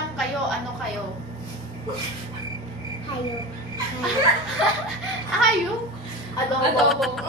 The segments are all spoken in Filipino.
ulam kayo, ano kayo? Hayop. Hayop? Adobo.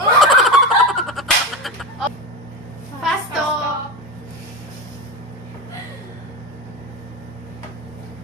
Pasto.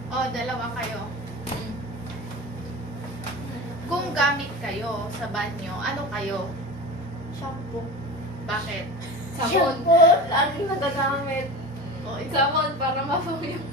O, dalawa kayo. Kung gamit kayo sa banyo, ano kayo? Shampoo. Bakit? Sabon. Lagi nagagamit. O, ikaw. Sabon para mabawi yung...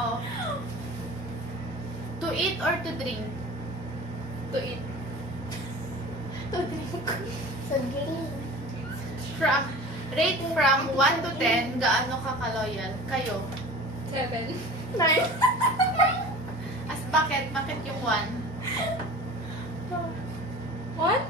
O. To eat or to drink? To eat. To drink. So green. Rate from 1 to 10, gaano ka ka-loyal? Kayo? 7. 9. Bakit? Bakit yung 1? What?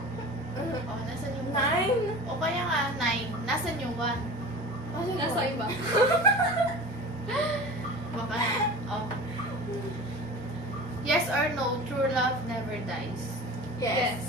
O, nasan yung 9. O kaya nga, 9. Nasan yung 1? Nasa iba. Baka, oh. Yes or no, true love never dies. Yes.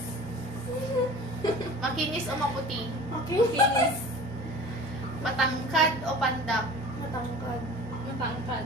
Makinis o maputi? Makinis. Matangkad o pandak? Matangkad. Matangkad.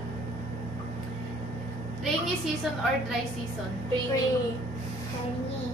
Rainy season or dry season? Rainy. Honey.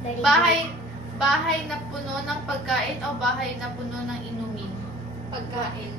Very Bahay na puno ng pagkain o bahay na puno ng inumin? Pagkain.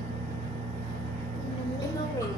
good. Inumin.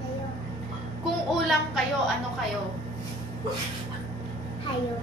Kayo. Kung ulam kayo, ano kayo? Hayop.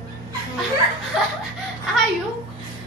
Hayop?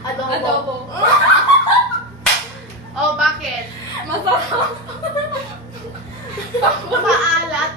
Adobo. O, bakit? Masarap. Maalat.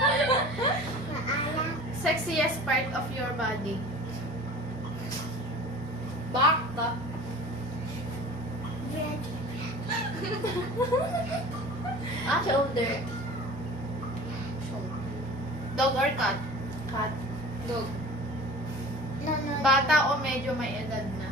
Maalat. Sexiest part of your body? Bakta. Bread. Shoulder. Dog or cat? Cat. Dog. No. Bata o medyo may edad na?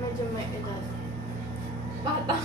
Medyo may edad. Bata.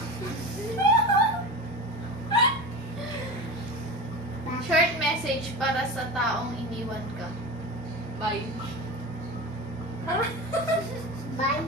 Short message para sa taong iniwan ka? Bye. Bye.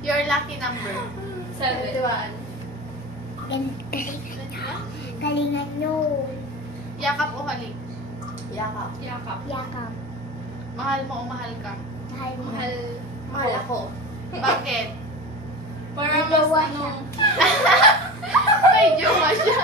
Your lucky number? 7. Galingan nyo. Yakap o halik? Yakap. Yakap. Yakap. Mahal mo o mahal ka? Mahal mo. Mahal. Mahal ako. Bakit? Para May mas jowa ano. May jowa siya.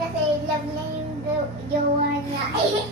Kasi love niya yung jowa niya. Bakit?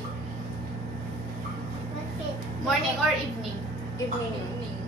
Morning or evening? Evening. Miming.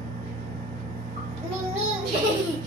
Miming.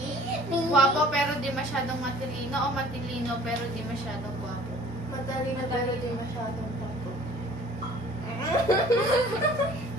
Guwapo pero di masyadong matilino o matilino pero di masyadong guwapo? Madali na pero di masyadong tapo.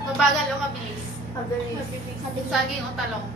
Mabagal o mabilis? Mabilis. Mabilis. Saging o talong?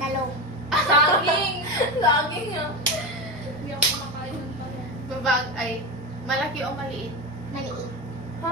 Talong. Saging. Saging ah. Hindi ako kumakain ng talong. Malaki o maliit? Maliit. Ha?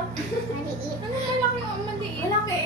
Maliit. Ano malaki o maliit? Malaki.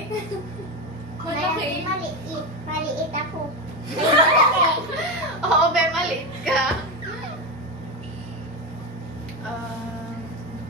Malaki. Maliit. Maliit ako. Malaki. Oo, be, maliit ka.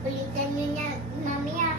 Ulitan nyo niya, mamaya.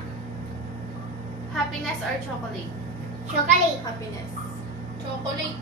Happiness or chocolate? Chocolate. Happiness. Chocolate.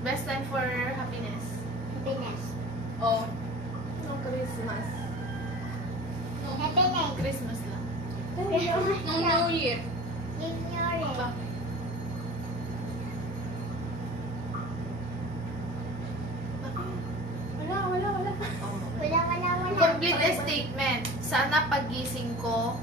Best time for happiness? Happiness. Oh. No Christmas. Happiness. Christmas lang. Christmas No lang. New Year. Junior eh. Bakit? Wala. Wala. Complete a statement. Sana pagising ko,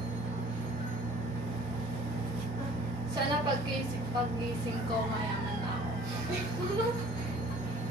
Sana paggising ko, mayaman na ako.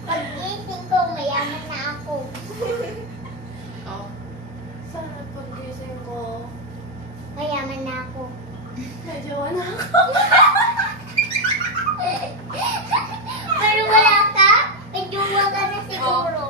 Pag-gising ko, mayaman na ako. oh, Sana paggising ko, Mayaman na ako. medyo na ako. Pero wala ka? May jowa ka na siguro.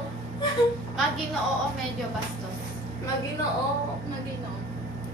maginoo o medyo bastos? Maginoo.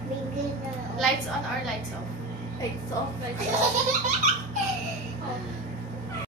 Bigay na. Lights on or lights off? Lights off. Lights off.